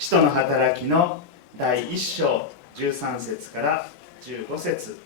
使徒の働きの第1章13節から15節。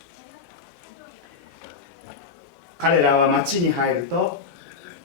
彼らは町に入ると、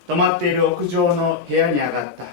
泊まっている屋上の部屋に上がった。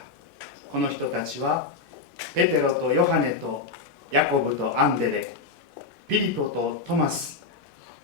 この人たちはペテロとヨハネとヤコブとアンデレ、ピリポとトマス、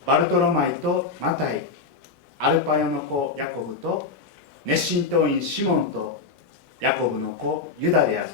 バルトロマイとマタイ、アルパヨの子ヤコブと熱心党員シモンとヤコブの子ユダであった。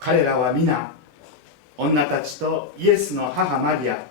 彼らは皆女たちとイエスの母マリア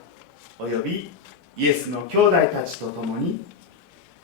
およびイエスの兄弟たちと共に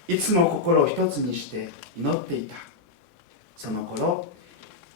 いつも心を一つにして祈っていた。その頃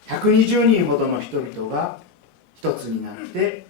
120人ほどの人々が一つになって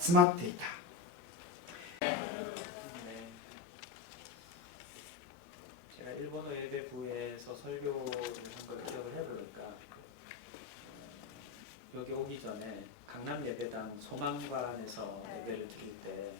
集まっていた。제가 일본어 예배부에서 설교를 한 걸 기억을 해보니까 여기 오기 전에 강남 예배당 소망관에서 예배를 드릴 때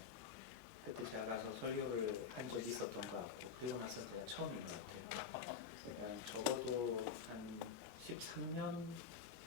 그때 제가 가서 설교를 한 적이 있었던 것 같고 그리고 나서 제가 처음인 것 같아요. 적어도 한 13년,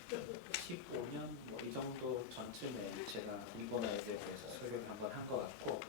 15년 뭐 이 정도 전쯤에 제가 일본어 예배부에서 설교를 한 번 한 것 같고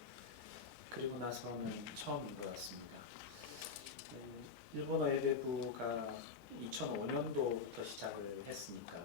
그리고 나서는 처음인 것 같습니다. 일본어 예배부가 2005년도부터 시작을 했으니까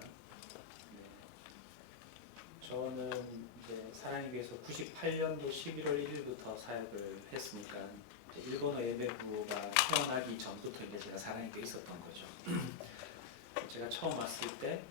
저는 이제 사랑의 교회에서 98년도 11월 1일부터 사역을 했으니까 일본어 예배부가 태어나기 전부터 이제 제가 사랑의 교회에 있었던 거죠. 제가 처음 왔을 때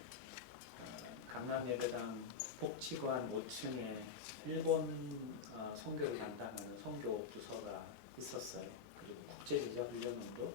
강남 예배당 복지관 5층에 일본 선교를 담당하는 선교 부서가 있었어요. 그리고 국제제자훈련원도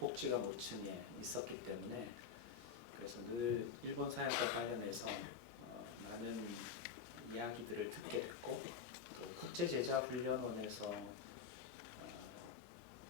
복지관 5층에 있었기 때문에 그래서 늘 일본 사역과 관련해서 많은 이야기들을 듣게 됐고 또 국제제자훈련원에서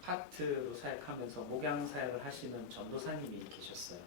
파트로 사역하면서 목양 사역을 하시는 전도사님이 계셨어요.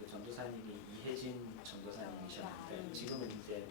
그 전도사님이 이혜진 전도사님이셨는데 지금은 이제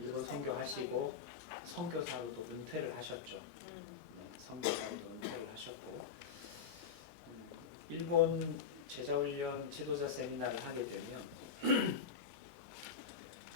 일본 선교하시고 선교사로도 은퇴를 하셨죠. 선교사로도 은퇴를 하셨고 일본 제자훈련 지도자 세미나를 하게 되면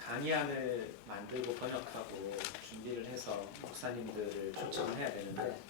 강의안을 만들고 번역하고 준비를 해서 목사님들을 초청을 해야 되는데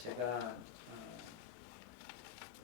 제가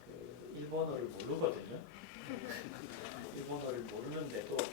그 일본어를 모르거든요. 일본어를 모르는데도 그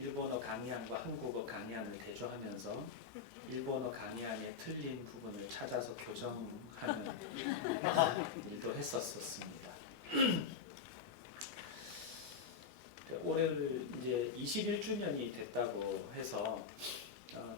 일본어 강의안과 한국어 강의안을 대조하면서 일본어 강의안에 틀린 부분을 찾아서 교정하는 일도 했었습니다. 올해 이제 21주년이 됐다고 해서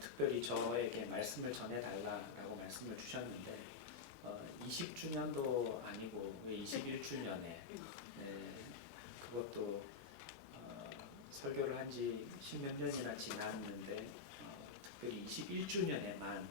특별히 저에게 말씀을 전해달라고 말씀을 주셨는데 20주년도 아니고 왜 21주년에 그것도 설교를 한 지 10몇 년이나 지났는데 특별히 21주년에만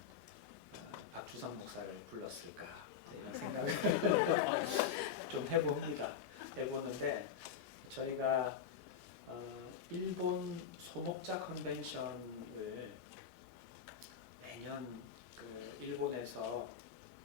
박주성 목사를 불렀을까 이런 생각을 좀 해보는데 저희가 일본 소목자 컨벤션을 매년 그 일본에서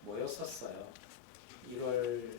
모였었어요. 1월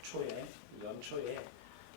초에 연초에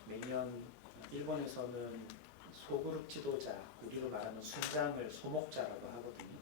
매년 일본에서는 소그룹 지도자, 우리로 말하는 순장을 소목자라고 하거든요.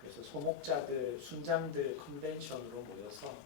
그래서 소목자들, 순장들 컨벤션으로 모여서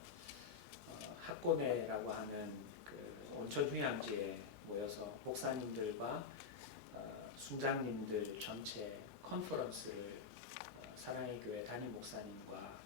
학고내라고 하는 그 온천 휴양지에 모여서 목사님들과 순장님들 전체 컨퍼런스를 사랑의 교회 담임 목사님과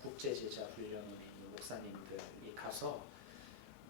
국제제자훈련원에 있는 목사님들이 가서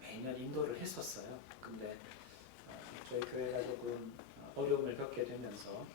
매년 인도를 했었어요. 근데 저희 교회가 조금 어려움을 겪게 되면서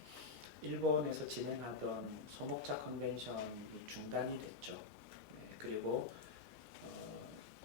일본에서 진행하던 소목자 컨벤션이 중단이 됐죠. 그리고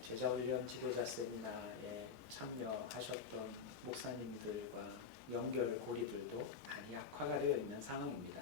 제자훈련 지도자 세미나에 참여하셨던 목사님들과 연결고리들도 많이 악화가 되어 있는 상황입니다.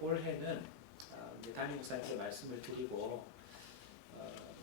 올해는 담임 목사님께 말씀을 드리고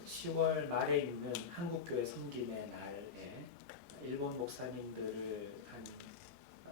10월 말에 있는 한국교회 섬김의 날에 일본 목사님들을 한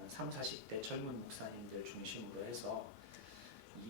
3, 40대 젊은 목사님들 중심으로 해서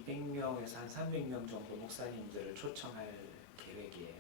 200명에서 한 300명 정도 목사님들을 초청할 계획이에요.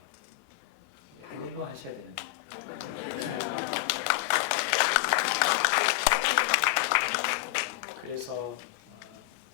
한일로 하셔야 되는데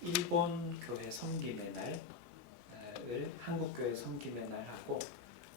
일본 교회 섬김의 날을 한국 교회 섬김의 날하고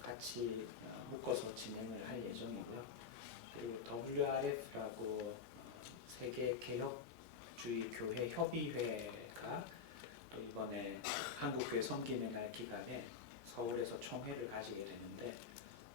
같이 묶어서 진행을 할 예정이고요. 그리고 WRF라고 세계 개혁주의 교회 협의회가 또 이번에 한국 교회 섬김의 날 기간에 서울에서 총회를 가지게 되는데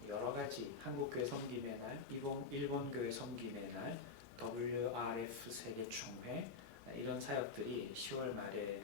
여러 가지 한국 교회 섬김의 날, 일본 교회 섬김의 날, WRF 세계 총회 이런 사역들이 10월 말에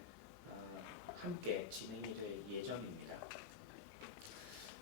함께 진행이 될 예정입니다.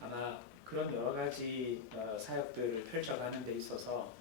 아마 그런 여러 가지 사역들을 펼쳐가는 데 있어서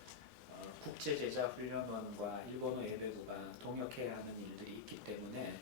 국제제자훈련원과 일본어 예배부가 동역해야 하는 일들이 있기 때문에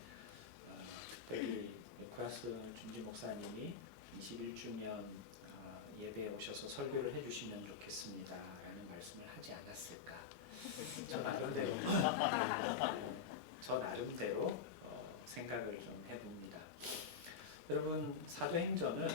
특별히 구야스 준지 목사님이 21주년 예배에 오셔서 설교를 해주시면 좋겠습니다 라는 말씀을 하지 않았을까. 저 나름대로 생각을 좀 해봅니다. 여러분, 사도행전은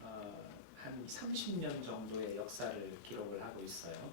한 30년 정도의 역사를 기록을 하고 있어요.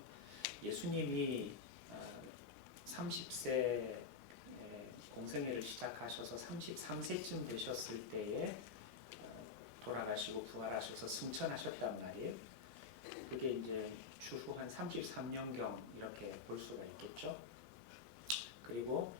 예수님이 30세 공생애를 시작하셔서 33세쯤 되셨을 때에 돌아가시고 부활하셔서 승천하셨단 말이에요. 그게 이제 추후 한 33년경 이렇게 볼 수가 있겠죠. 그리고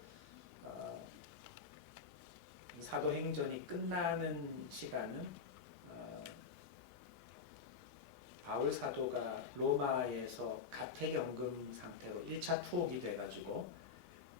사도행전이 끝나는 시간은 바울 사도가 로마에서 가택연금 상태로 1차 투옥이 돼가지고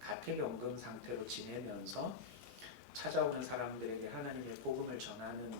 가택연금 상태로 지내면서 찾아오는 사람들에게 하나님의 복음을 전하는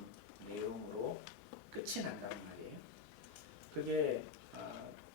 내용으로 끝이 난단 말이에요. 그게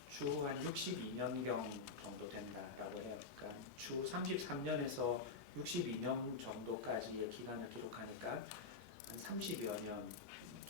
주 한 62년경 정도 된다라고 해요. 그러니까 주 33년에서 62년 정도까지의 기간을 기록하니까 한 30여 년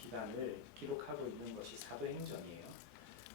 기간을 기록하고 있는 것이 사도행전이에요.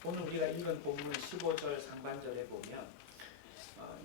오늘 우리가 읽은 본문 15절 상반절에 보면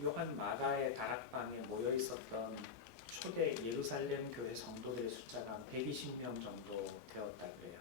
요한 마가의 다락방에 모여 있었던 초대 예루살렘 교회 성도들의 숫자가 한 120명 정도 되었다 그래요.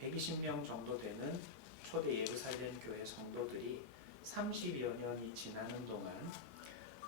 120명 정도 되는 초대 예루살렘 교회 성도들이 30여 년이 지나는 동안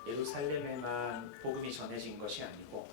예루살렘에만 복음이 전해진 것이 아니고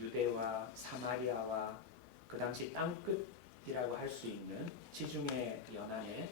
유대와 사마리아와 그 당시 땅끝이라고 할 수 있는 지중해 연안의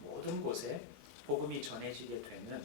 모든 곳에 복음이 전해지게 되는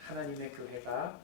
하나님의 교회가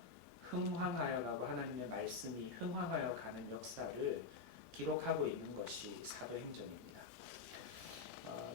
흥황하여 가고 하나님의 말씀이 흥황하여 가는 역사를 기록하고 있는 것이 사도행전입니다.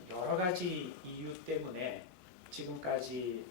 여러 가지 이유 때문에 지금까지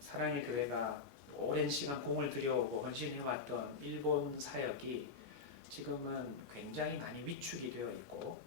사랑의 교회가 오랜 시간 공을 들여오고 헌신해왔던 일본 사역이 지금은 굉장히 많이 위축이 되어 있고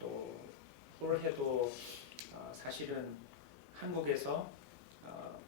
또 올해도 사실은 한국에서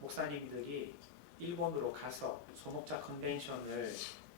목사님들이 일본으로 가서 소목자 컨벤션을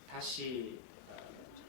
다시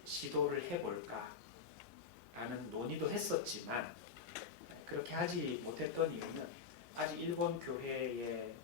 시도를 해볼까 라는 논의도 했었지만 그렇게 하지 못했던 이유는 아직 일본 교회의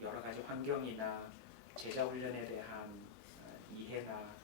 여러 가지 환경이나 제자 훈련에 대한 이해나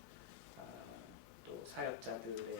또 사역자들의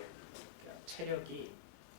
체력이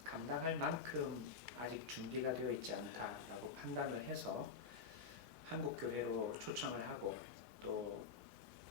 감당할 만큼 아직 준비가 되어 있지 않다라고 판단을 해서 한국 교회로 초청을 하고 또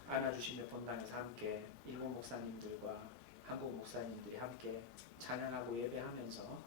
안아주시며 본당에서 함께 일본 목사님들과 한국 목사님들이 함께 찬양하고 예배하면서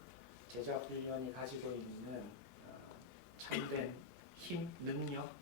제자 훈련이 가지고 있는 참된 힘, 능력,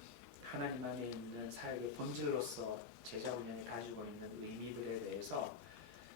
하나님 안에 있는 사역의 본질로서 제자 훈련이 가지고 있는 의미들에 대해서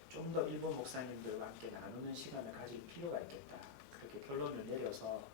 좀 더 일본 목사님들과 함께 나누는 시간을 가질 필요가 있겠다. 그렇게 결론을 내려서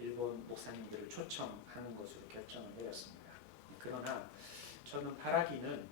일본 목사님들을 초청하는 것으로 결정을 내렸습니다. 그러나 저는 바라기는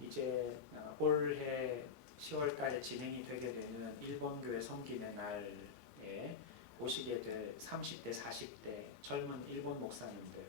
이제 올해 10월 달에 진행이 되게 되는 일본 교회 섬김의 날에 오시게 될 30대, 40대 젊은 일본 목사님들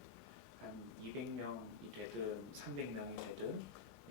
한 200명이 되든 300명이 되든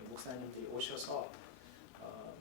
목사님들이 오셔서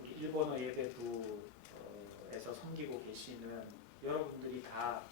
우리 일본어 예배부에서 섬기고 계시는 여러분들이 다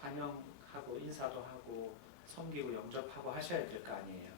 환영하고 인사도 하고 섬기고 영접하고 하셔야 될 거 아니에요.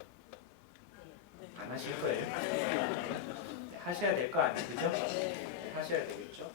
안 하실 거예요? 네, 하셔야 될 거 아니에요? 그죠? 네, 하셔야 되겠죠?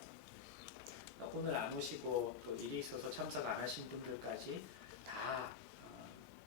오늘 안 오시고 또 일이 있어서 참석 안 하신 분들까지 다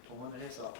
동원을 해서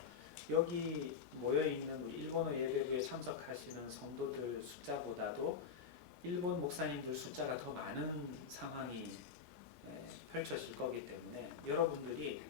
여기 모여 있는 우리 일본어 예배부에 참석하시는 성도들 숫자보다도 일본 목사님들 숫자가 더 많은 상황이 펼쳐질 거기 때문에 여러분들이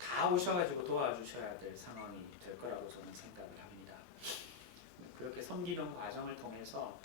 다 오셔가지고 도와주셔야 될 상황이 될 거라고 저는 생각을 합니다. 그렇게 섬기는 과정을 통해서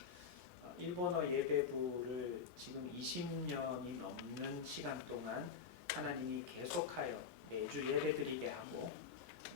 일본어 예배부를 지금 20년이 넘는 시간 동안 하나님이 계속하여 매주 예배드리게 하고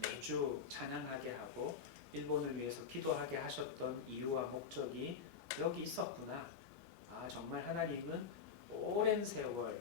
매주 찬양하게 하고 일본을 위해서 기도하게 하셨던 이유와 목적이 여기 있었구나. 아, 정말 하나님은 오랜 세월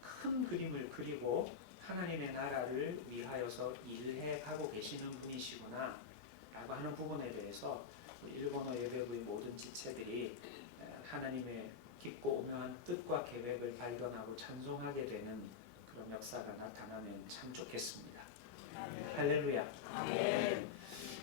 큰 그림을 그리고 하나님의 나라를 위하여서 일해 가고 계시는 분이시구나 라고 하는 부분에 대해서 일본어 예배부의 모든 지체들이 하나님의 깊고 오묘한 뜻과 계획을 발견하고 찬송하게 되는 그런 역사가 나타나면 참 좋겠습니다. 아멘. 할렐루야. 아멘.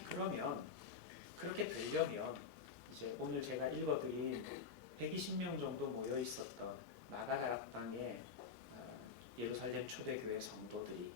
그러면 그렇게 되려면 이제 오늘 제가 읽어드린 120명 정도 모여 있었던 마가다락방의 예루살렘 초대교회 성도들이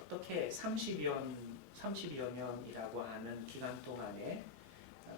어떻게 30여 년이라고 하는 기간 동안에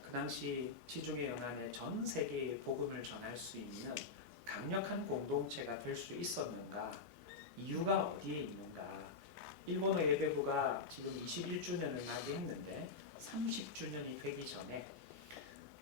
그 당시 지중해 연안의 전 세계에 복음을 전할 수 있는 강력한 공동체가 될 수 있었는가? 이유가 어디에 있는가? 일본어 예배부가 지금 21주년을 맞이했는데 30주년이 되기 전에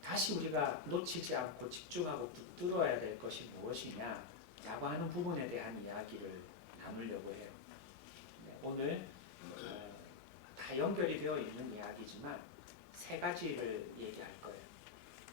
다시 우리가 놓치지 않고 집중하고 붙들어야 될 것이 무엇이냐 라고 하는 부분에 대한 이야기를 나누려고 해요. 오늘 다 연결이 되어 있는 이야기지만 세 가지를 얘기할 거예요.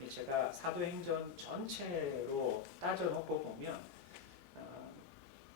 제가 사도행전 전체로 따져놓고 보면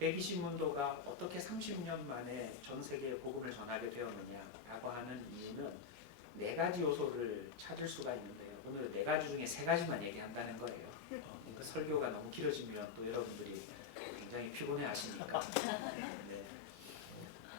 120문도가 어떻게 30년 만에 전 세계에 복음을 전하게 되었느냐라고 하는 이유는 네 가지 요소를 찾을 수가 있는데요. 오늘 네 가지 중에 세 가지만 얘기한다는 거예요. 그 설교가 너무 길어지면 또 여러분들이 굉장히 피곤해 하시니까. 네.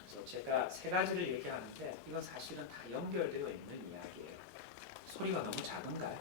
그래서 제가 세 가지를 얘기하는데 이건 사실은 다 연결되어 있는 이야기예요. 소리가 너무 작은가요?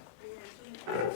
네,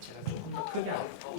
제가 조금 더 크게 할게요.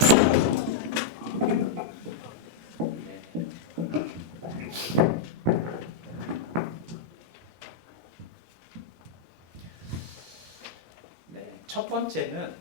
네, 첫 번째는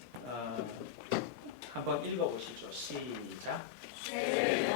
한번 읽어보시죠. 시작. 네,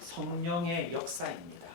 성령의 역사입니다.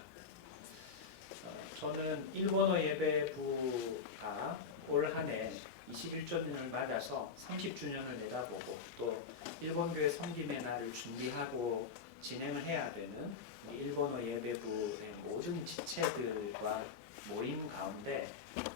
저는 일본어 예배부가 올 한 해 21주년을 맞아서 30주년을 내다보고 또 일본교회 섬김의 날을 준비하고 진행을 해야 되는 일본어 예배부의 모든 지체들과 모임 가운데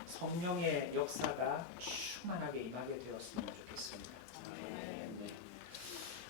성령의 역사가 충만하게 임하게 되었으면 좋겠습니다. 네.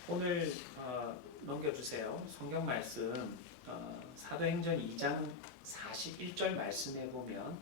오늘 넘겨주세요. 성경 말씀 사도행전 2장 41절 말씀에 보면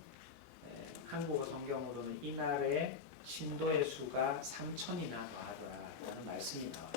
한국어 성경으로는 이날에 신도의 수가 3,000이나 더하더라라는 말씀이 나와요.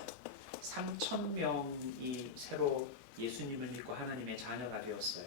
3,000명이 새로 예수님을 믿고 하나님의 자녀가 되었어요.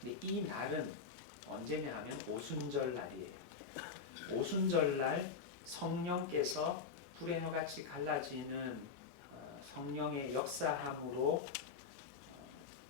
근데 이 날은 언제냐 하면 오순절 날이에요. 오순절 날 성령께서 불의 혀같이 갈라지는 성령의 역사함으로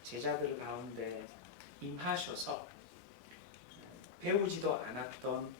제자들 가운데 임하셔서 배우지도 않았던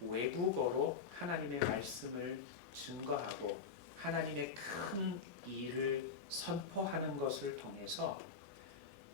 외국어로 하나님의 말씀을 증거하고 하나님의 큰 일을 선포하는 것을 통해서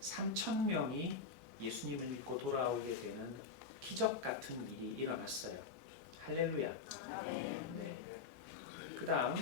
3,000명이 예수님을 믿고 돌아오게 되는 기적 같은 일이 일어났어요. 할렐루야. 네. 그 다음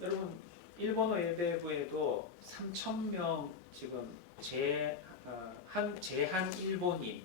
여러분 일본어 예배부에도 3,000명 지금 제한 일본인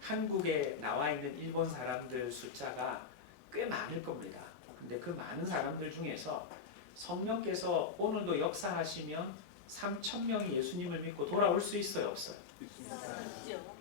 한국에 나와 있는 일본 사람들 숫자가 꽤 많을 겁니다. 근데 그 많은 사람들 중에서 성령께서 오늘도 역사하시면 3,000명이 예수님을 믿고 돌아올 수 있어요, 없어요? 있죠.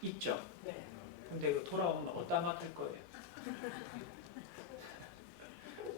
있죠. 네. 근데 그 돌아오면 어디다 맡을 거예요?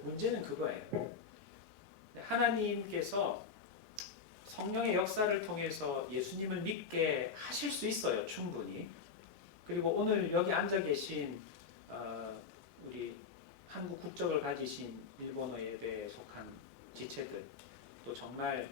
문제는 그거예요. 하나님께서 성령의 역사를 통해서 예수님을 믿게 하실 수 있어요, 충분히. 그리고 오늘 여기 앉아 계신 우리 한국 국적을 가지신 일본어 예배에 속한 지체들, 또 정말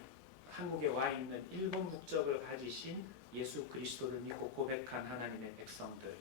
한국에 와 있는 일본 국적을 가지신 예수 그리스도를 믿고 고백한 하나님의 백성들,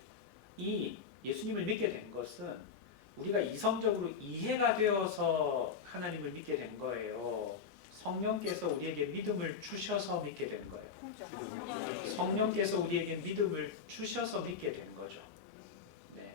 이 예수님을 믿게 된 것은 우리가 이성적으로 이해가 되어서 하나님을 믿게 된 거예요. 성령께서 우리에게 믿음을 주셔서 믿게 된 거예요. 성령께서 우리에게 믿음을 주셔서 믿게 된 거죠. 네.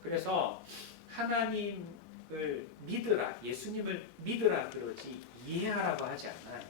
그래서 하나님을 믿으라, 예수님을 믿으라 그러지 이해하라고 하지 않아요.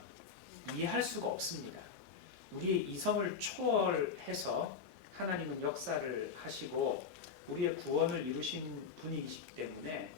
이해할 수가 없습니다. 우리의 이성을 초월해서 하나님은 역사를 하시고 우리의 구원을 이루신 분이기 때문에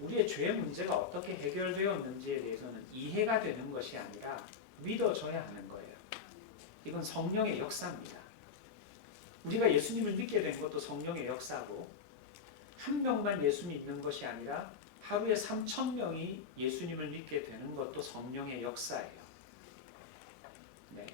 우리의 죄의 문제가 어떻게 해결되었는지에 대해서는 이해가 되는 것이 아니라 믿어져야 하는 거예요. 이건 성령의 역사입니다. 우리가 예수님을 믿게 된 것도 성령의 역사고, 한 명만 예수 믿는 것이 아니라 하루에 3,000명이 예수님을 믿게 되는 것도 성령의 역사예요. 네.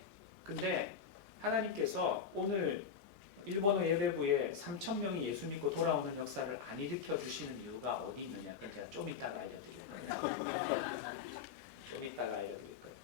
근데 하나님께서 오늘 일본어 예배부에 3,000명이 예수 믿고 돌아오는 역사를 안 일으켜 주시는 이유가 어디 있느냐? 그건 제가 좀 이따가 알려드릴 거예요. 좀 이따가 알려드릴 거예요.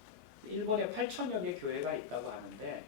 일본에 8,000여 개 교회가 있다고 하는데,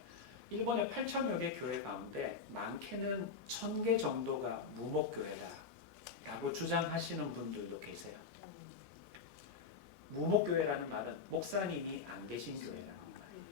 일본의 8,000여 개 교회 가운데 많게는 1,000개 정도가 무목교회다라고 주장하시는 분들도 계세요. 무목교회라는 말은 목사님이 안 계신 교회라는 말이에요.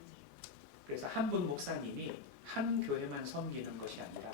그래서 한 분 목사님이 한 교회만 섬기는 것이 아니라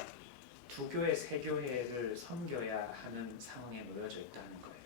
2교회, 3교회를 섬겨야 하는 상황에 놓여져 있다는 거예요.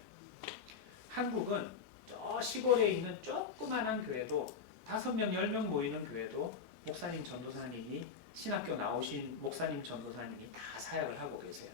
한국은 저 시골에 있는 조그만한 교회도 5명, 10명 모이는 교회도 목사님, 전도사님이 신학교 나오신 목사님, 전도사님이 다 사역을 하고 계세요.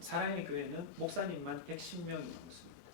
사랑의 교회는 목사님만 110명이 넘습니다.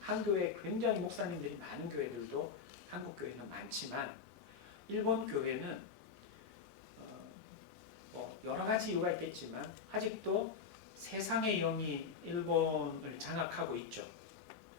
한 교회에 굉장히 목사님들이 많은 교회들도 한국 교회는 많지만 일본 교회는 여러 가지 이유가 있겠지만 아직도 세상의 영이 일본을 장악하고 있죠.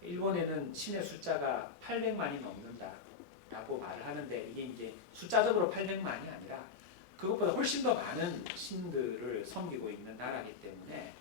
일본에는 신의 숫자가 800만이 넘는다라고 말을 하는데, 이게 이제 숫자적으로 800만이 아니라 그것보다 훨씬 더 많은 신들을 섬기고 있는 나라이기 때문에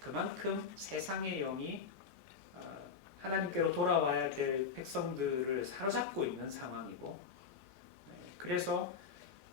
그만큼 세상의 영이 하나님께로 돌아와야 될 백성들을 사로잡고 있는 상황이고, 그래서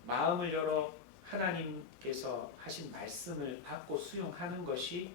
마음을 열어 하나님께서 하신 말씀을 받고 수용하는 것이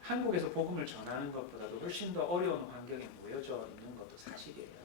한국에서 복음을 전하는 것보다도 훨씬 더 어려운 환경에 놓여져 있는 것도 사실이에요.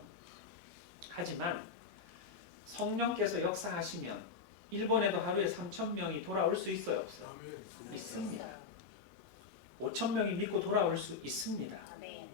하지만 성령께서 역사하시면 일본에도 하루에 3,000명이 돌아올 수 있어요, 없어요? 있습니다. 5,000명이 믿고 돌아올 수 있습니다. 네.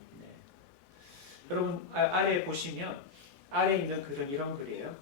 여러분 아래에 보시면, 아래에 있는 글은 이런 글이에요.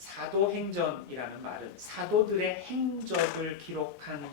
사도행전이라는 말은 사도들의 행적을 기록한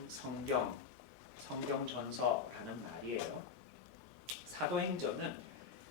성경전서라는 말이에요. 사도행전은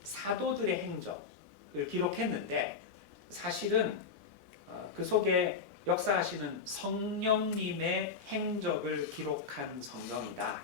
사도들의 행적을 기록했는데 사실은 그 속에 역사하시는 성령님의 행적을 기록한 성경이다.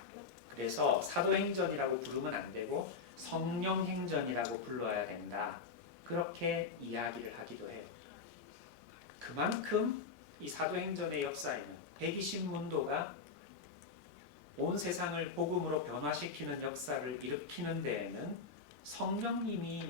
그래서 사도행전이라고 부르면 안 되고 성령행전이라고 불러야 된다. 그렇게 이야기를 하기도 해요. 그만큼 이 사도행전의 역사에는 120문도가 온 세상을 복음으로 변화시키는 역사를 일으키는 데에는 성령님이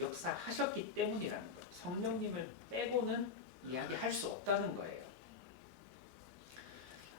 역사하셨기 때문이라는 거예요. 성령님을 빼고는 이야기할 수 없다는 거예요.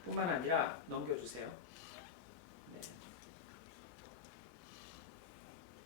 뿐만 아니라 넘겨주세요. 네.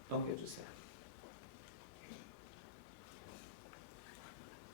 넘겨주세요.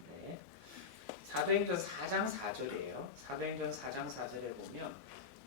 네. 사도행전 4장 4절이에요. 사도행전 4장 4절에 보면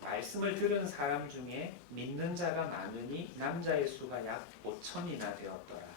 말씀을 들은 사람 중에 믿는 자가 많으니 남자의 수가 약 5,000이나 되었더라.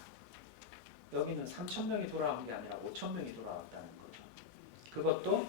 여기는 3,000명이 돌아온 게 아니라 5,000명이 돌아왔다는 거죠. 그것도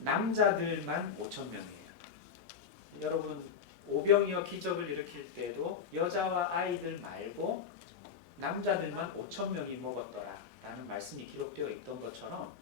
남자들만 5,000명이에요. 여러분 오병이어 기적을 일으킬 때도 여자와 아이들 말고 남자들만 5,000명이 먹었더라 라는 말씀이 기록되어 있던 것처럼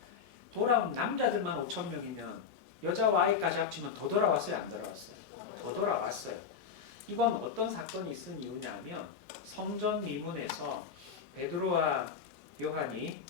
돌아온 남자들만 5,000명이면 여자와 아이까지 합치면 더 돌아왔어요? 안 돌아왔어요? 더 돌아왔어요. 이건 어떤 사건이 있은 이유냐면 성전 미문에서 베드로와 요한이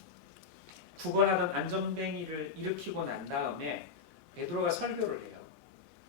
구걸하던 안전뱅이를 일으키고 난 다음에 베드로가 설교를 해요.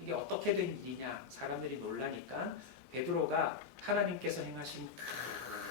이게 어떻게 된 일이냐 사람들이 놀라니까 베드로가 하나님께서 행하신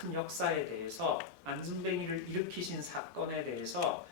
큰 역사에 대해서 안전뱅이를 일으키신 사건에 대해서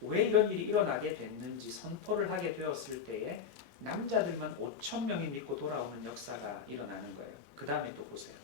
왜 이런 일이 일어나게 됐는지 선포를 하게 되었을 때에 남자들만 5천 명이 믿고 돌아오는 역사가 일어나는 거예요. 그 다음에 또 보세요.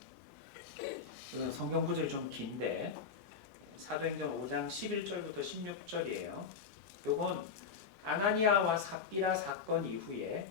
성경 구절이 좀 긴데 사도행전 5장 11절부터 16절이에요. 요건 아나니아와 삽비라 사건 이후에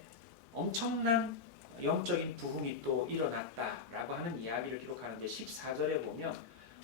엄청난 영적인 부흥이 또 일어났다라고 하는 이야기를 기록하는데 14절에 보면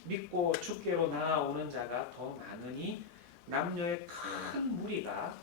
믿고 주께로 나아오는 자가 더 많으니 남녀의 큰 무리가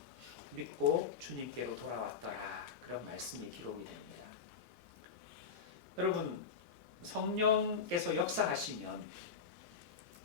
믿고 주님께로 돌아왔더라. 그런 말씀이 기록이 됩니다. 여러분, 성령께서 역사하시면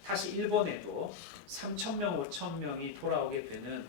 다시 일본에도 3,000명, 5,000명이 돌아오게 되는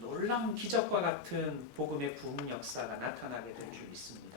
놀라운 기적과 같은 복음의 부흥 역사가 나타나게 될 줄 믿습니다.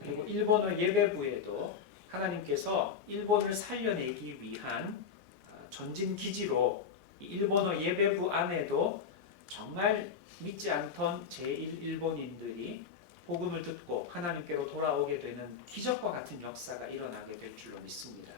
그리고 일본어 예배부에도 하나님께서 일본을 살려내기 위한 전진 기지로 일본어 예배부 안에도 정말 믿지 않던 제1일본인들이 복음을 듣고 하나님께로 돌아오게 되는 기적과 같은 역사가 일어나게 될 줄로 믿습니다.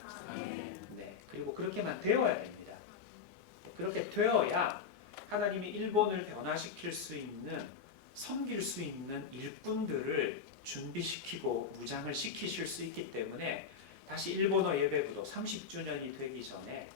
네, 그리고 그렇게만 되어야 됩니다. 그렇게 되어야 하나님이 일본을 변화시킬 수 있는, 섬길 수 있는 일꾼들을 준비시키고 무장을 시키실 수 있기 때문에 다시 일본어 예배부도 30주년이 되기 전에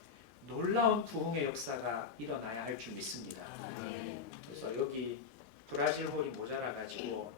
놀라운 부흥의 역사가 일어나야 할 줄 믿습니다. 그래서 여기 브라질 홀이 모자라 가지고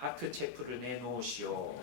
아트 체프를 내놓으시오.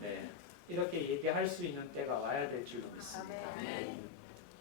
네, 이렇게 얘기할 수 있는 때가 와야 될 줄로 믿습니다.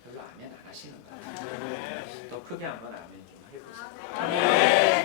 별로 아멘 안 하시는 거예요. 더 크게 한번 아멘 좀 해보세요.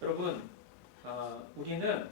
여러분, 우리는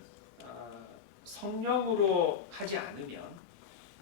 성령으로 하지 않으면,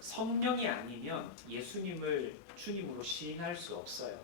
성령이 아니면 예수님을 주님으로 시인할 수 없어요.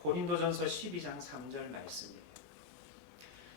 고린도전서 12장 3절 말씀이에요.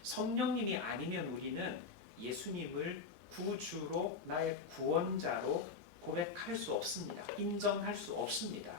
성령님이 아니면 우리는 예수님을 구주로, 나의 구원자로 고백할 수 없습니다. 인정할 수 없습니다.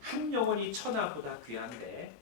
한 영혼이 천하보다 귀한데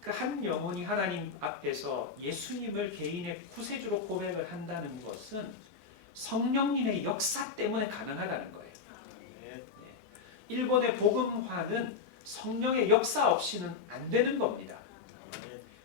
그 한 영혼이 하나님 앞에서 예수님을 개인의 구세주로 고백을 한다는 것은 성령님의 역사 때문에 가능하다는 거예요. 네. 일본의 복음화는 성령의 역사 없이는 안 되는 겁니다.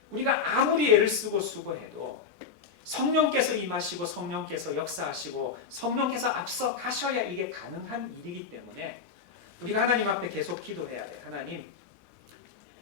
우리가 아무리 애를 쓰고 수고해도 성령께서 임하시고 성령께서 역사하시고 성령께서 앞서 가셔야 이게 가능한 일이기 때문에 우리가 하나님 앞에 계속 기도해야 돼요. 하나님,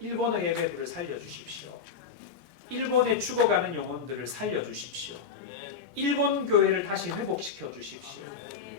일본어 예배부를 살려주십시오. 일본에 죽어가는 영혼들을 살려주십시오. 일본 교회를 다시 회복시켜 주십시오.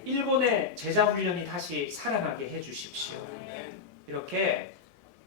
일본의 제자 훈련이 다시 살아나게 해주십시오. 이렇게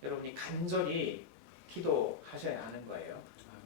여러분이 간절히 기도하셔야 하는 거예요.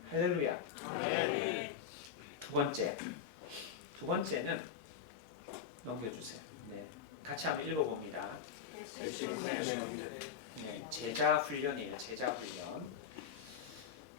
할렐루야. 두 번째는 넘겨주세요. 네, 같이 한번 읽어봅니다. 네, 제자 훈련이에요. 제자 훈련.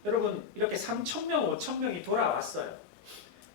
여러분, 이렇게 3,000명, 5,000명이 돌아왔어요.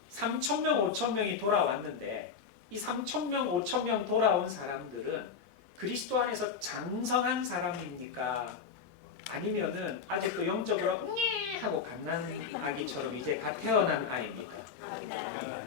3,000명, 5,000명이 돌아왔는데 이 3,000명, 5,000명 돌아온 사람들은 그리스도 안에서 장성한 사람입니까? 아니면은 아직도 영적으로 하고 갓난아기처럼 이제 갓 태어난 아이입니까?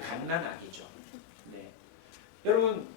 갓난아기죠. 네. 여러분,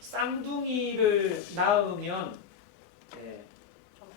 쌍둥이를 낳으면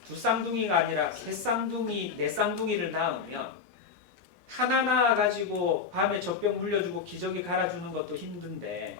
두 쌍둥이가 아니라 세 쌍둥이, 네 쌍둥이를 낳으면 하나 낳아가지고 밤에 젖병 물려주고 기저귀 갈아주는 것도 힘든데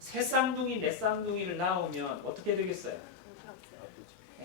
세 쌍둥이, 네 쌍둥이를 낳으면 어떻게 되겠어요?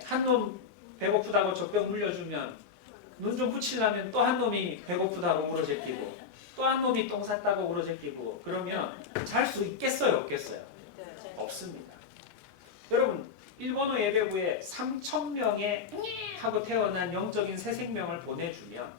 한 놈 배고프다고 젖병 물려주면 눈 좀 붙이려면 또 한 놈이 배고프다고 울어제끼고 또 한 놈이 똥 쌌다고 울어제끼고 그러면 잘 수 있겠어요? 없겠어요? 없습니다. 여러분, 일본어 예배부에 3,000명의 하고 태어난 영적인 새 생명을 보내주면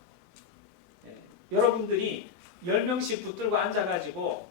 여러분들이 10명씩 붙들고 앉아가지고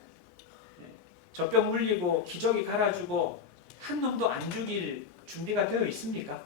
젖병 물리고 기저귀 갈아주고 한 놈도 안 죽일 준비가 되어 있습니까?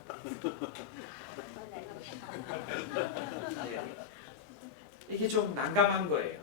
이게 좀 난감한 거예요.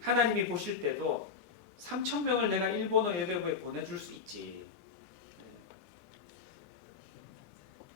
하나님이 보실 때도 3,000명을 내가 일본어 예배부에 보내줄 수 있지.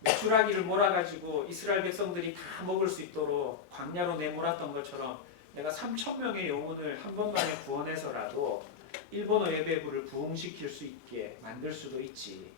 메추라기를 몰아가지고 이스라엘 백성들이 다 먹을 수 있도록 광야로 내몰았던 것처럼 내가 3,000명의 영혼을 한 번만에 구원해서라도 일본어 예배부를 부흥시킬 수 있게 만들 수도 있지.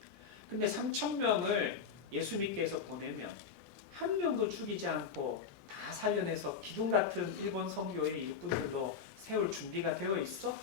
근데 3,000명을 예수 믿게 해서 보내면 한 명도 죽이지 않고 다 살려내서 기둥 같은 일본 선교의 일꾼들도 세울 준비가 되어 있어?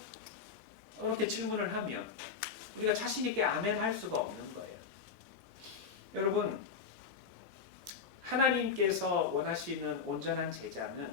이렇게 질문을 하면 우리가 자신 있게 아멘 할 수가 없는 거예요. 여러분, 하나님께서 원하시는 온전한 제자는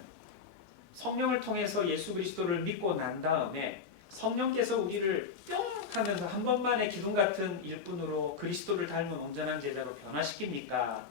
성령을 통해서 예수 그리스도를 믿고 난 다음에 성령께서 우리를 뿅 하면서 한 번만에 기둥 같은 일꾼으로 그리스도를 닮은 온전한 제자로 변화시킵니까?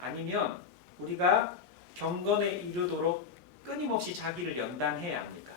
아니면 우리가 경건에 이르도록 끊임없이 자기를 연단해야 합니까?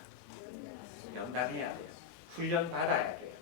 연단해야 돼요. 훈련 받아야 돼요.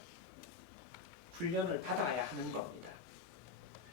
훈련을 받아야 하는 겁니다.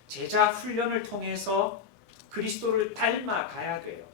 제자 훈련을 통해서 그리스도를 닮아가야 돼요.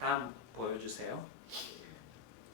다음 보여주세요.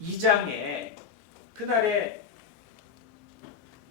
2장에 그날에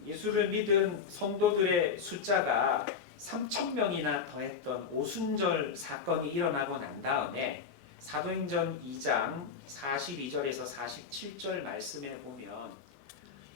예수를 믿은 성도들의 숫자가 3,000명이나 더했던 오순절 사건이 일어나고 난 다음에 사도행전 2장 42절에서 47절 말씀에 보면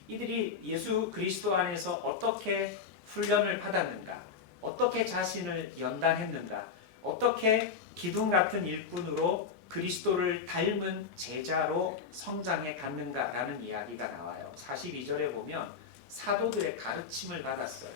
이들이 예수 그리스도 안에서 어떻게 훈련을 받았는가, 어떻게 자신을 연단했는가, 어떻게 기둥 같은 일꾼으로 그리스도를 닮은 제자로 성장해 갔는가라는 이야기가 나와요. 42절에 보면 사도들의 가르침을 받았어요.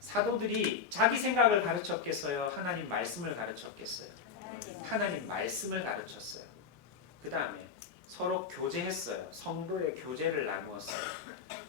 사도들이 자기 생각을 가르쳤겠어요? 하나님 말씀을 가르쳤겠어요? 하나님 말씀을 가르쳤어요. 그 다음에 서로 교제했어요. 성도의 교제를 나누었어요.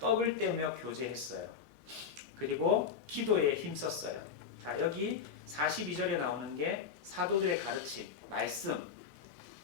떡을 떼며 교제했어요. 그리고 기도에 힘썼어요. 자, 여기 42절에 나오는 게 사도들의 가르침, 말씀,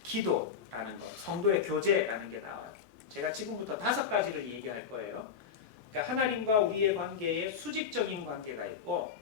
기도라는 것, 성도의 교제라는 게 나와요. 제가 지금부터 5가지를 얘기할 거예요. 그러니까 하나님과 우리의 관계에 수직적인 관계가 있고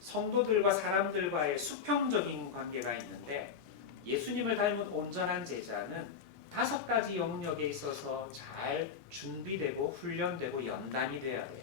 성도들과 사람들과의 수평적인 관계가 있는데 예수님을 닮은 온전한 제자는 5가지 영역에 있어서 잘 준비되고 훈련되고 연단이 돼야 돼요.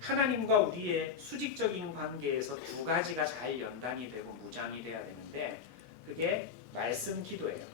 하나님과 우리의 수직적인 관계에서 2가지가 잘 연단이 되고 무장이 돼야 되는데 그게 말씀 기도예요.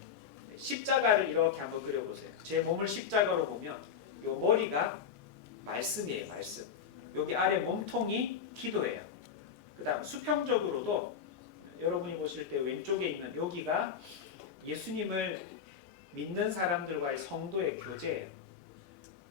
십자가를 이렇게 한번 그려보세요. 제 몸을 십자가로 보면 요 머리가 말씀이에요. 말씀. 여기 아래 몸통이 기도예요. 그 다음 수평적으로도 여러분이 보실 때 왼쪽에 있는 여기가 예수님을 믿는 사람들과의 성도의 교제예요.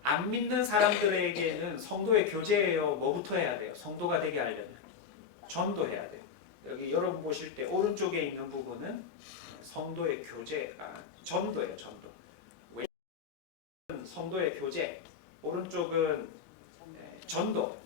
안 믿는 사람들에게는 성도의 교제예요. 뭐부터 해야 돼요? 성도가 되게 하려면 전도해야 돼요. 여기 여러분 보실 때 오른쪽에 있는 부분은 성도의 교제가 전도예요. 전도. 왼쪽은 성도의 교제, 오른쪽은 전도.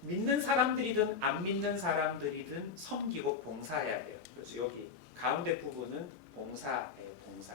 믿는 사람들이든 안 믿는 사람들이든 섬기고 봉사해야 돼요. 그래서 여기 가운데 부분은 봉사예요. 봉사.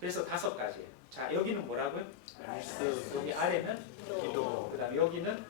그래서 5가지예요. 자, 여기는 뭐라고요? 여기 아래는 기도. 그다음 여기는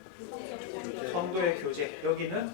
성도의 교제. 여기는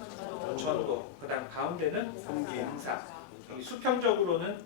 전도. 그다음 가운데는 봉사. 여기 수평적으로는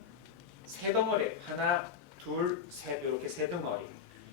3덩어리. 하나, 둘, 셋 이렇게 3덩어리.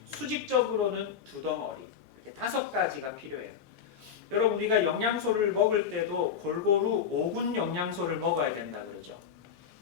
수직적으로는 2덩어리. 이렇게 5가지가 필요해요. 여러분 우리가 영양소를 먹을 때도 골고루 5군 영양소를 먹어야 된다 그러죠.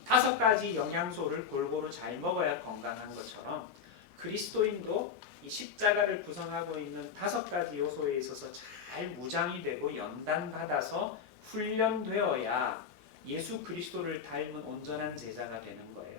5가지 영양소를 골고루 잘 먹어야 건강한 것처럼 그리스도인도 이 십자가를 구성하고 있는 5가지 요소에 있어서 잘 무장이 되고 연단받아서 훈련되어야 예수 그리스도를 닮은 온전한 제자가 되는 거예요.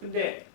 근데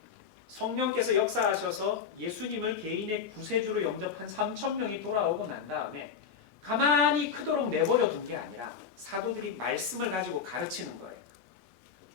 성령께서 역사하셔서 예수님을 개인의 구세주로 영접한 3,000명이 돌아오고 난 다음에 가만히 크도록 내버려 둔 게 아니라 사도들이 말씀을 가지고 가르치는 거예요.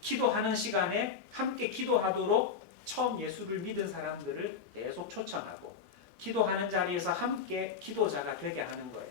기도하는 시간에 함께 기도하도록 처음 예수를 믿은 사람들을 계속 초청하고 기도하는 자리에서 함께 기도자가 되게 하는 거예요.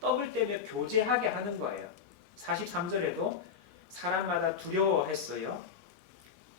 떡을 떼며 교제하게 하는 거예요. 43절에도 사람마다 두려워했어요.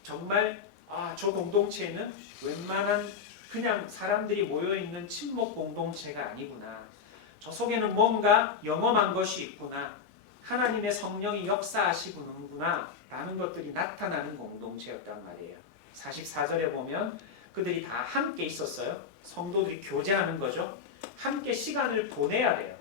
정말 저 공동체는 웬만한 그냥 사람들이 모여있는 친목 공동체가 아니구나. 저 속에는 뭔가 영험한 것이 있구나. 하나님의 성령이 역사하시구나 라는 것들이 나타나는 공동체였단 말이에요. 44절에 보면 그들이 다 함께 있었어요. 성도들이 교제하는 거죠. 함께 시간을 보내야 돼요.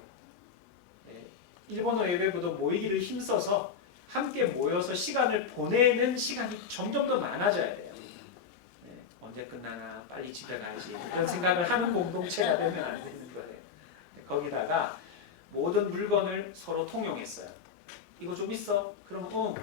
일본어 예배부도 모이기를 힘써서 함께 모여서 시간을 보내는 시간이 점점 더 많아져야 돼요. 언제 끝나나 빨리 집에 가야지 이런 생각을 하는 공동체가 되면 안 되는 거예요. 거기다가 모든 물건을 서로 통용했어요. 이거 좀 있어? 그럼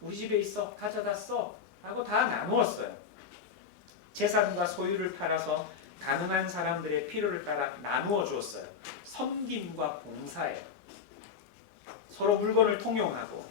우리 집에 있어. 가져다 써. 하고 다 나누었어요. 재산과 소유를 팔아서 가난한 사람들의 필요를 따라 나누어 주었어요. 섬김과 봉사예요. 서로 물건을 통용하고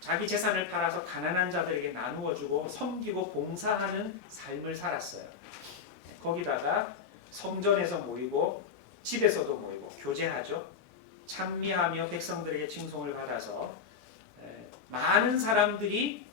자기 재산을 팔아서 가난한 자들에게 나누어 주고 섬기고 봉사하는 삶을 살았어요. 거기다가 성전에서 모이고 집에서도 모이고 교제하죠. 찬미하며 백성들에게 칭송을 받아서 많은 사람들이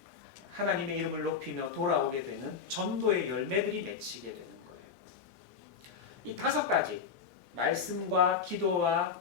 하나님의 이름을 높이며 돌아오게 되는 전도의 열매들이 맺히게 되는 거예요. 이 5가지 말씀과 기도와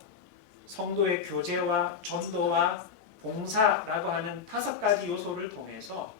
성도의 교제와 전도와 봉사라고 하는 5가지 요소를 통해서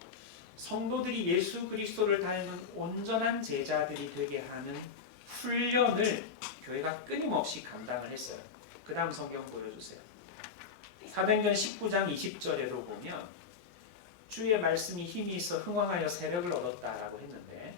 성도들이 예수 그리스도를 닮은 온전한 제자들이 되게 하는 훈련을 교회가 끊임없이 감당을 했어요. 그 다음 성경 보여주세요. 사도행전 19장 20절에도 보면 주의 말씀이 힘이 있어 흥왕하여 세력을 얻었다라고 했는데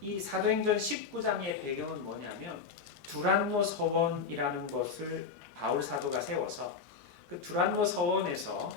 이 사도행전 19장의 배경은 뭐냐면 두란노 서원이라는 것을 바울 사도가 세워서 그 두란노 서원에서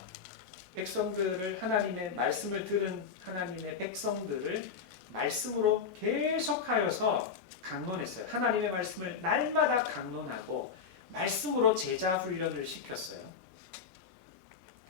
백성들을 하나님의 말씀을 들은 하나님의 백성들을 말씀으로 계속하여서 강론했어요. 하나님의 말씀을 날마다 강론하고 말씀으로 제자 훈련을 시켰어요.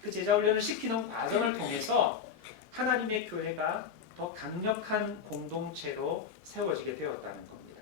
그 제자 훈련을 시키는 과정을 통해서 하나님의 교회가 더 강력한 공동체로 세워지게 되었다는 겁니다.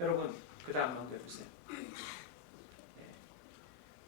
여러분 그 다음 넘겨주세요.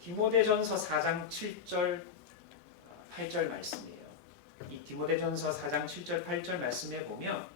디모데전서 4장 7절 8절 말씀이에요. 이 디모데전서 4장 7절 8절 말씀에 보면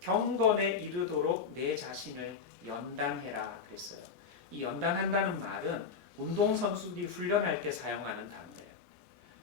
경건에 이르도록 내 자신을 연단해라 그랬어요. 이 연단한다는 말은 운동선수들이 훈련할 때 사용하는 단어예요.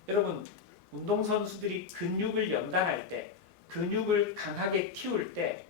여러분 운동선수들이 근육을 연단할 때 근육을 강하게 키울 때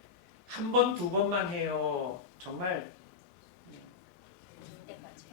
한 번, 두 번만 해요. 정말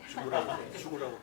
죽으라고.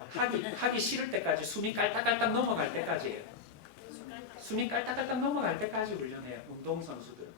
하기 싫을 때까지 숨이 깔딱깔딱 넘어갈 때까지예요. 숨이 깔딱깔딱 넘어갈 때까지 훈련해요. 운동선수들은.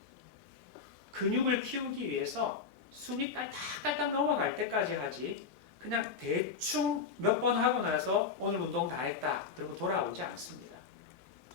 근육을 키우기 위해서 숨이 깔딱깔딱 넘어갈 때까지 하지 그냥 대충 몇 번 하고 나서 오늘 운동 다 했다 그리고 돌아오지 않습니다.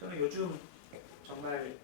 저는 요즘 정말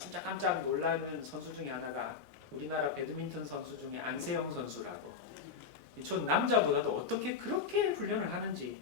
깜짝깜짝 놀라는 선수 중에 하나가 우리나라 배드민턴 선수 중에 안세영 선수라고 전 남자보다도 어떻게 그렇게 훈련을 하는지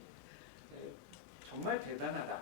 정말 대단하다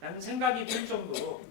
라는 생각이 들 정도로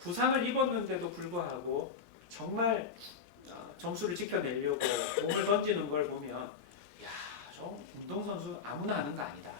부상을 입었는데도 불구하고 정말 점수를 지켜내려고 몸을 던지는 걸 보면 야, 저 운동선수 아무나 하는 거 아니다.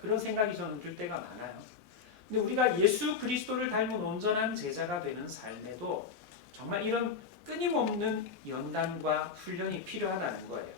그런 생각이 저는 들 때가 많아요. 근데 우리가 예수 그리스도를 닮은 온전한 제자가 되는 삶에도 정말 이런 끊임없는 연단과 훈련이 필요하다는 거예요.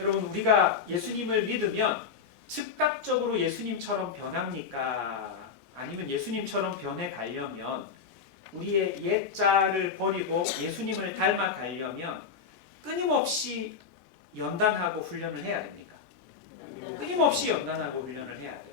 여러분 우리가 예수님을 믿으면 즉각적으로 예수님처럼 변합니까? 아니면 예수님처럼 변해가려면 우리의 옛자를 버리고 예수님을 닮아가려면 끊임없이 연단하고 훈련을 해야 됩니까? 끊임없이 연단하고 훈련을 해야 돼요.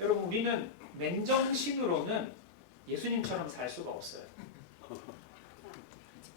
여러분 우리는 맨정신으로는 예수님처럼 살 수가 없어요.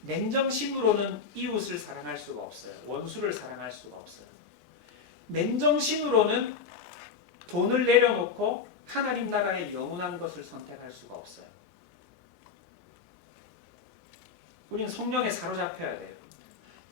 맨정신으로는 이웃을 사랑할 수가 없어요. 원수를 사랑할 수가 없어요. 맨정신으로는 돈을 내려놓고 하나님 나라의 영원한 것을 선택할 수가 없어요. 우리는 성령에 사로잡혀야 돼요.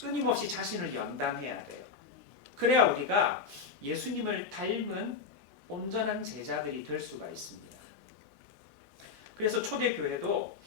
끊임없이 자신을 연단해야 돼요. 그래야 우리가 예수님을 닮은 온전한 제자들이 될 수가 있습니다. 그래서 초대교회도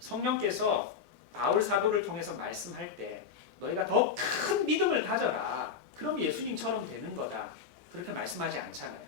성령께서 바울 사도를 통해서 말씀할 때 너희가 더 큰 믿음을 가져라. 그럼 예수님처럼 되는 거다. 그렇게 말씀하지 않잖아요.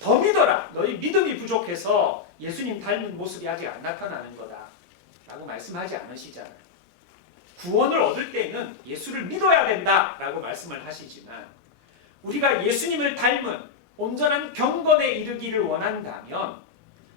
더 믿어라. 너희 믿음이 부족해서 예수님 닮은 모습이 아직 안 나타나는 거다. 라고 말씀하지 않으시잖아요. 구원을 얻을 때는 예수를 믿어야 된다. 라고 말씀을 하시지만 우리가 예수님을 닮은 온전한 경건에 이르기를 원한다면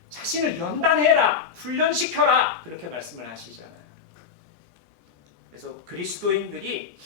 자신을 연단해라. 훈련시켜라. 그렇게 말씀을 하시잖아요. 그래서 그리스도인들이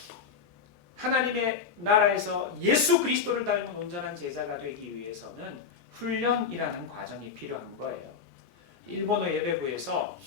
하나님의 나라에서 예수 그리스도를 닮은 온전한 제자가 되기 위해서는 훈련이라는 과정이 필요한 거예요. 일본어 예배부에서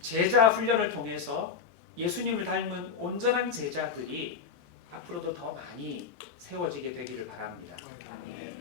제자 훈련을 통해서 예수님을 닮은 온전한 제자들이 앞으로도 더 많이 세워지게 되기를 바랍니다.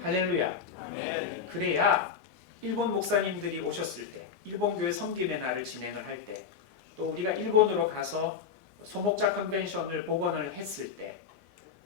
할렐루야. 그래야 일본 목사님들이 오셨을 때, 일본 교회 섬김의 날을 진행을 할 때, 또 우리가 일본으로 가서 소목자 컨벤션을 복원을 했을 때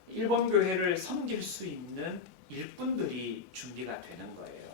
일본 교회를 섬길 수 있는 일꾼들이 준비가 되는 거예요.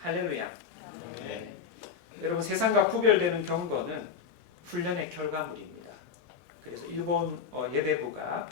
할렐루야. 네. 여러분, 세상과 구별되는 경건은 훈련의 결과물입니다. 그래서 일본 예배부가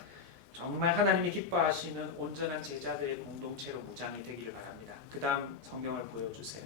정말 하나님이 기뻐하시는 온전한 제자들의 공동체로 무장이 되기를 바랍니다. 그 다음 성경을 보여주세요.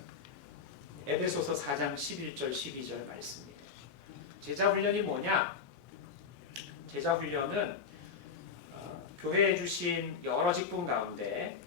에베소서 4장 11절 12절 말씀입니다. 제자 훈련이 뭐냐? 제자 훈련은 교회에 주신 여러 직분 가운데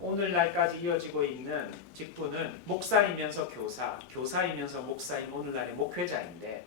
오늘날까지 이어지고 있는 직분은 목사이면서 교사, 교사이면서 목사인 오늘날의 목회자인데,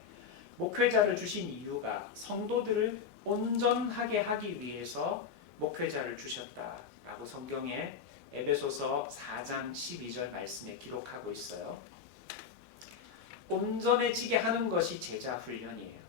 목회자를 주신 이유가 성도들을 온전하게 하기 위해서 목회자를 주셨다라고 성경에 에베소서 4장 12절 말씀에 기록하고 있어요. 온전해지게 하는 것이 제자 훈련이에요.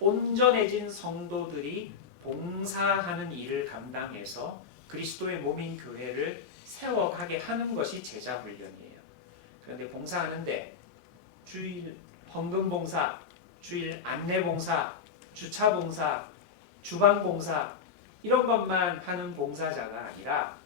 온전해진 성도들이 봉사하는 일을 감당해서 그리스도의 몸인 교회를 세워가게 하는 것이 제자 훈련이에요. 그런데 봉사하는데 주일 헌금 봉사, 주일 안내 봉사, 주차 봉사, 주방 봉사 이런 것만 하는 봉사자가 아니라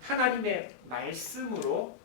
하나님의 말씀으로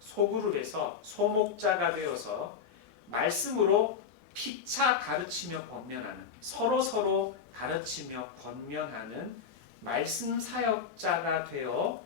소그룹에서 소목자가 되어서 말씀으로 피차 가르치며 권면하는, 서로 가르치며 권면하는 말씀 사역자가 되어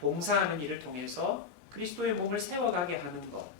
봉사하는 일을 통해서 그리스도의 몸을 세워가게 하는 것,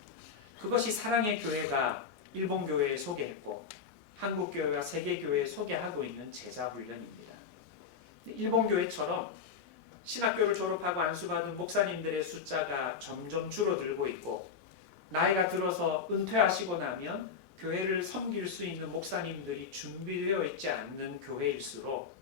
그것이 사랑의 교회가 일본 교회에 소개했고 한국 교회가 세계 교회에 소개하고 있는 제자 훈련입니다. 일본 교회처럼 신학교를 졸업하고 안수받은 목사님들의 숫자가 점점 줄어들고 있고, 나이가 들어서 은퇴하시고 나면 교회를 섬길 수 있는 목사님들이 준비되어 있지 않는 교회일수록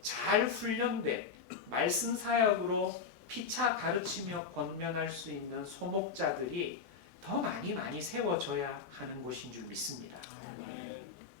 잘 훈련된 말씀 사역으로 피차 가르치며 권면할 수 있는 소목자들이 더 많이 세워져야 하는 곳인 줄 믿습니다.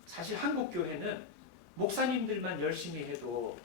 사실 한국 교회는 목사님들만 열심히 해도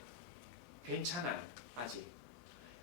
괜찮아요. 아직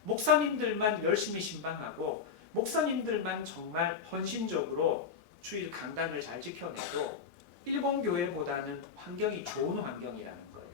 목사님들만 열심히 신방하고 목사님들만 정말 헌신적으로 주일 강단을 잘 지켜내도 일본 교회보다는 환경이 좋은 환경이라는 거예요.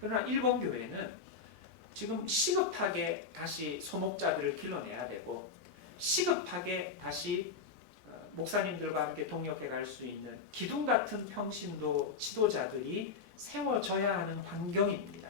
그러나 일본 교회는 지금 시급하게 다시 소목자들을 길러내야 되고 시급하게 다시 목사님들과 함께 동역해 갈 수 있는 기둥 같은 평신도 지도자들이 세워져야 하는 환경입니다.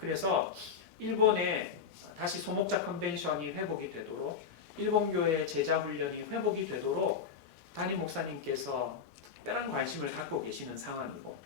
그래서 일본에 다시 소목자 컨벤션이 회복이 되도록, 일본 교회의 제자 훈련이 회복이 되도록 담임 목사님께서 특별한 관심을 갖고 계시는 상황이고,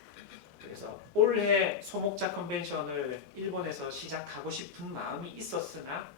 그래서 올해 소목자 컨벤션을 일본에서 시작하고 싶은 마음이 있었으나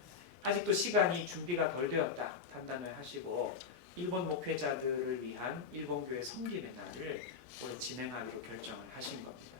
아직도 시간이 준비가 덜 되었다 판단을 하시고 일본 목회자들을 위한 일본 교회 섬김의 날을 올해 진행하기로 결정을 하신 겁니다.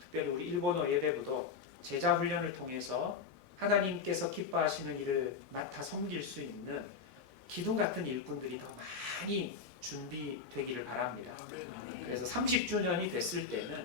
특별히 우리 일본어 예배부도 제자 훈련을 통해서 하나님께서 기뻐하시는 일을 맡아 섬길 수 있는 기둥 같은 일꾼들이 더 많이 준비되기를 바랍니다. 그래서 30주년이 됐을 때는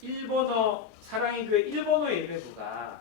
일본어 사랑의 교회 일본어 예배부가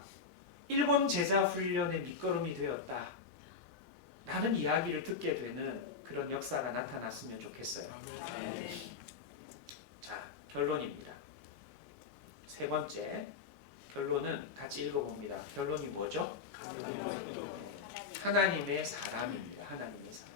일본 제자 훈련의 밑거름이 되었다 라는 이야기를 듣게 되는 그런 역사가 나타났으면 좋겠어요. 자, 결론입니다. 세 번째 결론은 같이 읽어봅니다. 결론이 뭐죠? 하나님의 사람입니다. 하나님의 사람.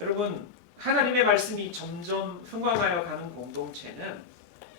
여러분, 하나님의 말씀이 점점 흥왕하여 가는 공동체는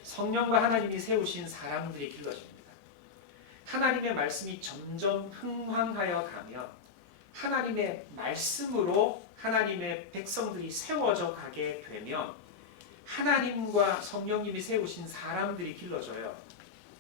성령과 하나님이 세우신 사람들이 길러집니다. 하나님의 말씀이 점점 흥왕하여 가면 하나님의 말씀으로 하나님의 백성들이 세워져 가게 되면 하나님과 성령님이 세우신 사람들이 길러져요.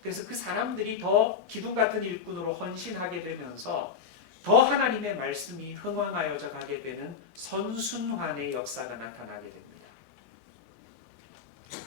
그래서 그 사람들이 더 기둥 같은 일꾼으로 헌신하게 되면서 더 하나님의 말씀이 흥왕하여져 가게 되는 선순환의 역사가 나타나게 됩니다.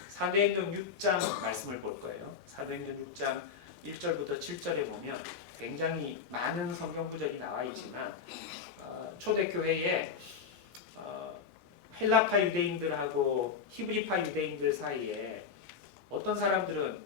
사도행전 6장 말씀을 볼 거예요. 사도행전 6장 1절부터 7절에 보면 굉장히 많은 성경 구절이 나와 있지만 초대교회에 헬라파 유대인들하고 히브리파 유대인들 사이에 어떤 사람들은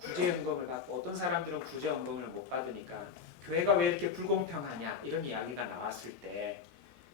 구제 연금을 받고 어떤 사람들은 구제 연금을 못 받으니까 교회가 왜 이렇게 불공평하냐 이런 이야기가 나왔을 때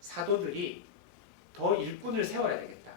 사도들이 더 일꾼을 세워야 되겠다.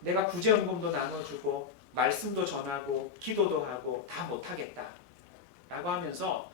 내가 구제 연금도 나눠주고 말씀도 전하고 기도도 하고 다 못하겠다 라고 하면서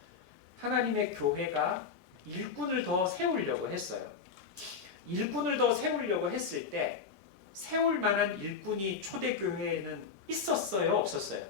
하나님의 교회가 일꾼을 더 세우려고 했어요. 일꾼을 더 세우려고 했을 때 세울 만한 일꾼이 초대교회에는 있었어요? 없었어요?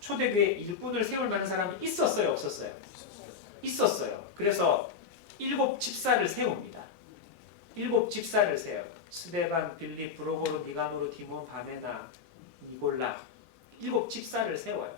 초대교회 일꾼을 세울 만한 사람이 있었어요? 없었어요? 있었어요. 그래서 7 집사를 세웁니다. 7 집사를 세워요. 스데반, 빌립, 브로고르, 니가노르, 디몬, 바메나, 니골라 7 집사를 세워요.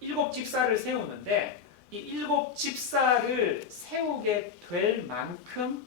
7 집사를 세우는데 이 7 집사를 세우게 될 만큼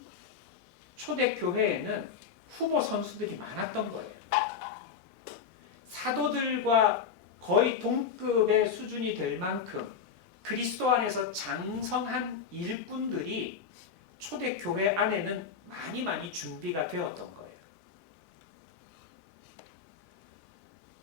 초대교회에는 후보 선수들이 많았던 거예요. 사도들과 거의 동급의 수준이 될 만큼 그리스도 안에서 장성한 일꾼들이 초대교회 안에는 많이 준비가 되었던 거예요.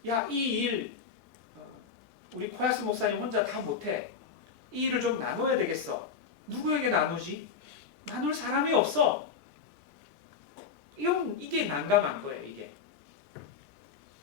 야, 이 일 우리 코야스 목사님 혼자 다 못해. 이 일을 좀 나눠야 되겠어. 누구에게 나누지? 나눌 사람이 없어. 이게 난감한 거예요. 이게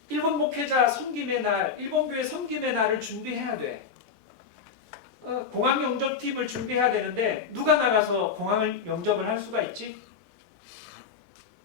일본 목회자 섬김의 날, 일본 교회 섬김의 날을 준비해야 돼. 공항 영접팀을 준비해야 되는데 누가 나가서 공항을 영접을 할 수가 있지?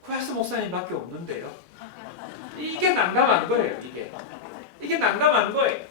코야스 목사님밖에 없는데요. 이게 난감한 거예요. 이게 난감한 거예요.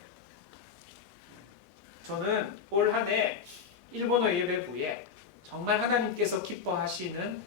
저는 올 한 해 일본어 예배부에 정말 하나님께서 기뻐하시는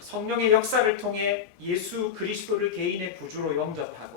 성령의 역사를 통해 예수 그리스도를 개인의 구주로 영접하고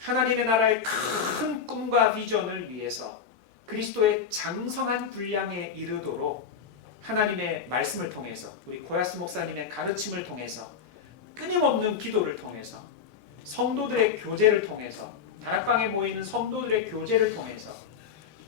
하나님의 나라의 큰 꿈과 비전을 위해서 그리스도의 장성한 분량에 이르도록 하나님의 말씀을 통해서 우리 고야스 목사님의 가르침을 통해서 끊임없는 기도를 통해서 성도들의 교제를 통해서 다락방에 모이는 성도들의 교제를 통해서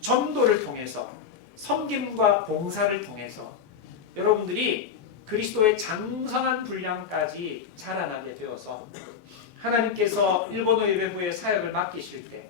전도를 통해서 섬김과 봉사를 통해서 여러분들이 그리스도의 장성한 분량까지 자라나게 되어서 하나님께서 일본어 예배부의 사역을 맡기실 때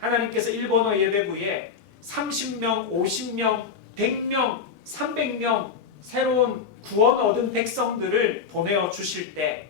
하나님께서 일본어 예배부에 30명, 50명, 100명, 300명 새로운 구원 얻은 백성들을 보내어 주실 때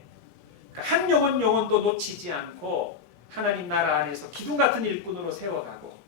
한 영혼도 놓치지 않고 하나님 나라 안에서 기둥 같은 일꾼으로 세워가고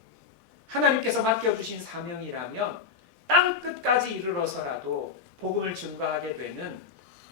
하나님께서 맡겨주신 사명이라면 땅 끝까지 이르러서라도 복음을 증거하게 되는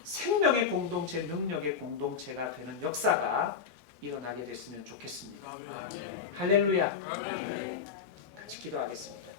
생명의 공동체, 능력의 공동체가 되는 역사가 일어나게 됐으면 좋겠습니다. 아멘. 할렐루야. 아멘. 같이 기도하겠습니다.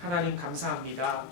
하나님 감사합니다.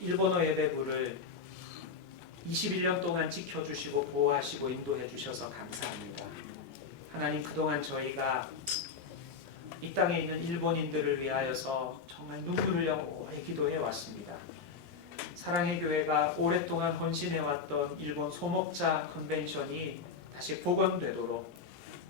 일본어 예배부를 21년 동안 지켜주시고 보호하시고 인도해 주셔서 감사합니다. 하나님 그동안 저희가 이 땅에 있는 일본인들을 위하여서 정말 눈물을 흘려 오래 기도해 왔습니다. 사랑의 교회가 오랫동안 헌신해왔던 일본 소목자 컨벤션이 다시 복원되도록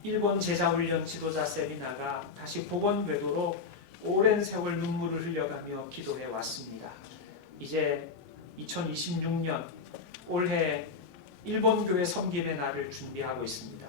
일본 제자훈련 지도자 세미나가 다시 복원되도록 오랜 세월 눈물을 흘려가며 기도해 왔습니다. 이제 2026년 올해 일본 교회 섬김의 날을 준비하고 있습니다.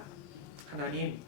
하나님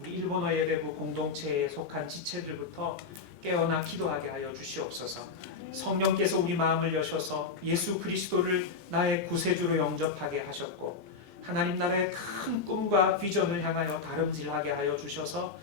우리 일본어 예배부 공동체에 속한 지체들부터 깨어나 기도하게 하여 주시옵소서. 성령께서 우리 마음을 여셔서 예수 그리스도를 나의 구세주로 영접하게 하셨고 하나님 나라의 큰 꿈과 비전을 향하여 다름질하게 하여 주셔서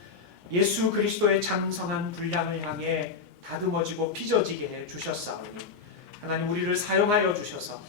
예수 그리스도의 장성한 분량을 향해 다듬어지고 빚어지게 해 주셨사오니 하나님 우리를 사용하여 주셔서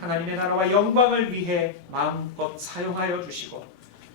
하나님의 나라와 영광을 위해 마음껏 사용하여 주시고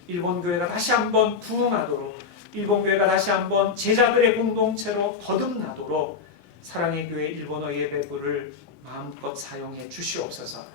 일본 교회가 다시 한번 부흥하도록 일본 교회가 다시 한번 제자들의 공동체로 거듭나도록 사랑의 교회 일본어 예배부를 마음껏 사용해 주시옵소서.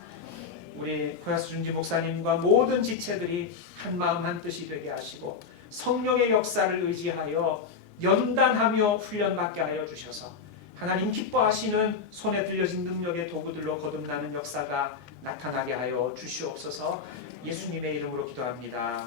우리 코야스 준지 목사님과 모든 지체들이 한 마음 한 뜻이 되게 하시고 성령의 역사를 의지하여 연단하며 훈련받게 하여 주셔서 하나님 기뻐하시는 손에 들려진 능력의 도구들로 거듭나는 역사가 나타나게 하여 주시옵소서. 예수님의 이름으로 기도합니다.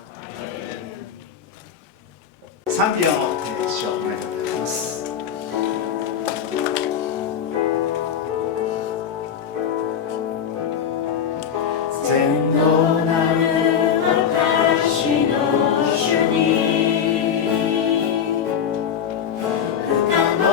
賛美をしようお願いいたします。全能なる私の主に不可能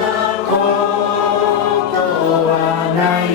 なことはない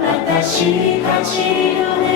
私たちの願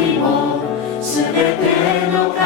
いもすべての考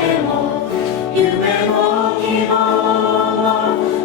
えも夢も希望も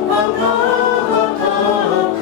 ことごとく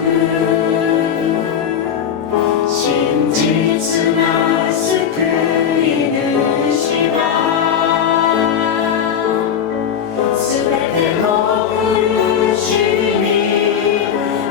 真実な救い主はすべての苦しみ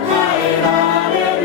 変えられる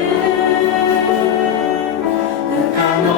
不可能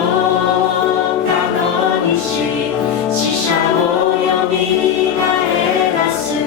可能にし死者をよみがえらすイ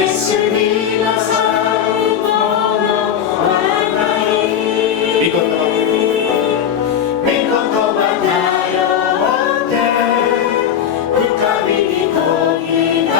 エスに勝るものはない御言葉頼って深みにこぎ出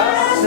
せ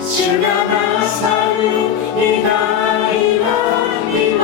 主がなさる偉大な御業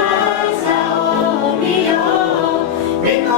を見よう御言葉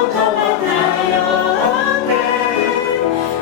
頼って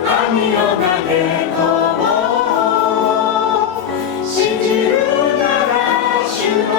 網を投げ込もう信じるなら主の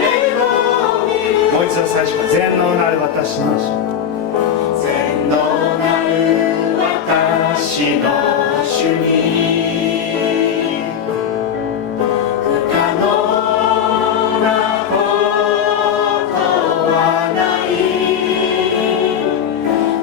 栄光を見るもう一度最初から全能なる私の主全能なる私の主に不可能なことはない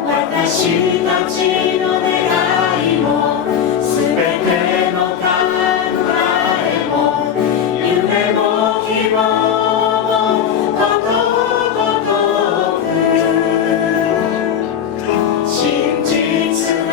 私たちの願いもすべての考えも夢も希望もことごとく真実な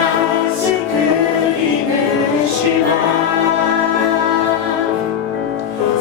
救い主は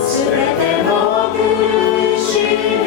すべての苦しみ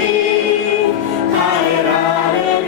変えられる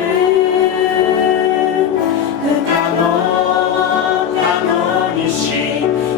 不可能可能にし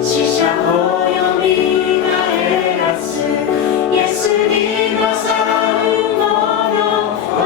死者をよみがえらすイエスに勝るものは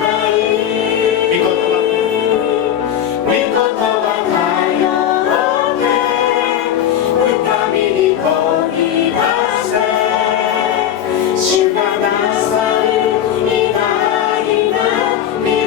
ない御言葉頼って深みにこぎ出せ主がなさる偉大な御業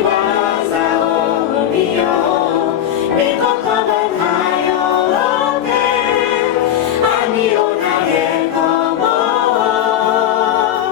を見よう御言葉頼って網を投げ込も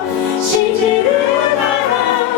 う信じるなら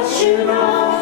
主の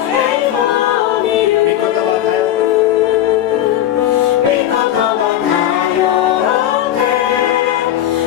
栄光を見る御言葉頼って御言葉頼って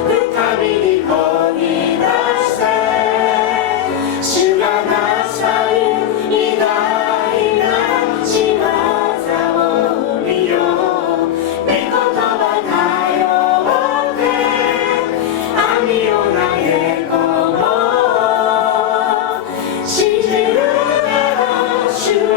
深みにこぎ出せ主がなさる偉大な仕業を見よう御言葉頼って網を投げ込もう信じるなら主の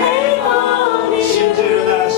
栄光を見る信じるなら主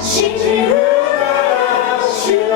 信じるなら主の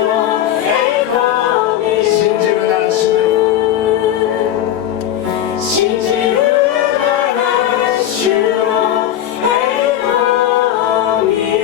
栄光を見る信じるなら主信じるなら主の栄光を見る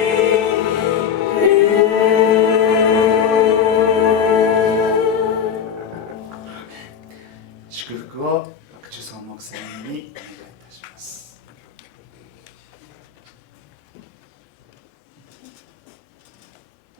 祝福を主尊木聖にお願いいたします。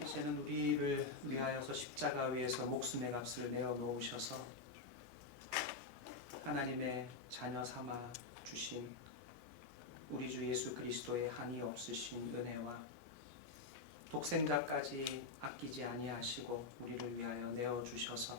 이제는 우리를 위하여서 십자가 위에서 목숨의 값을 내어 놓으셔서 하나님의 자녀 삼아 주신 우리 주 예수 그리스도의 한이 없으신 은혜와 독생자까지 아끼지 아니하시고 우리를 위하여 내어 주셔서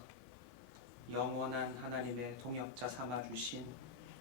영원한 하나님의 동역자 삼아 주신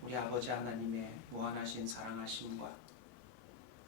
우리 아버지 하나님의 무한하신 사랑하심과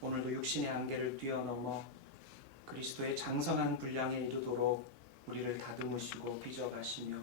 오늘도 육신의 한계를 뛰어넘어 그리스도의 장성한 분량에 이르도록 우리를 다듬으시고 빚어가시며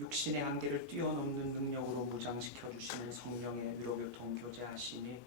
육신의 한계를 뛰어넘는 능력으로 무장시켜 주시는 성령의 위로교통 교제하심이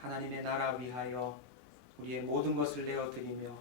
하나님의 나라 위하여 우리의 모든 것을 내어드리며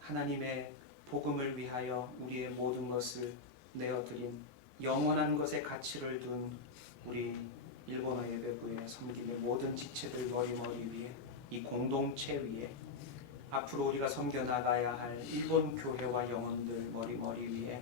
하나님의 복음을 위하여 우리의 모든 것을 내어드린 영원한 것에 가치를 둔 우리 일본어 예배부의 섬김의 모든 지체들 머리머리 위에 이 공동체 위에 앞으로 우리가 섬겨나가야 할 일본 교회와 영혼들 머리머리 위에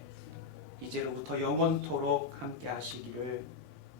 이제로부터 영원토록 함께 하시기를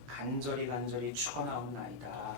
간절히 축원하옵나이다.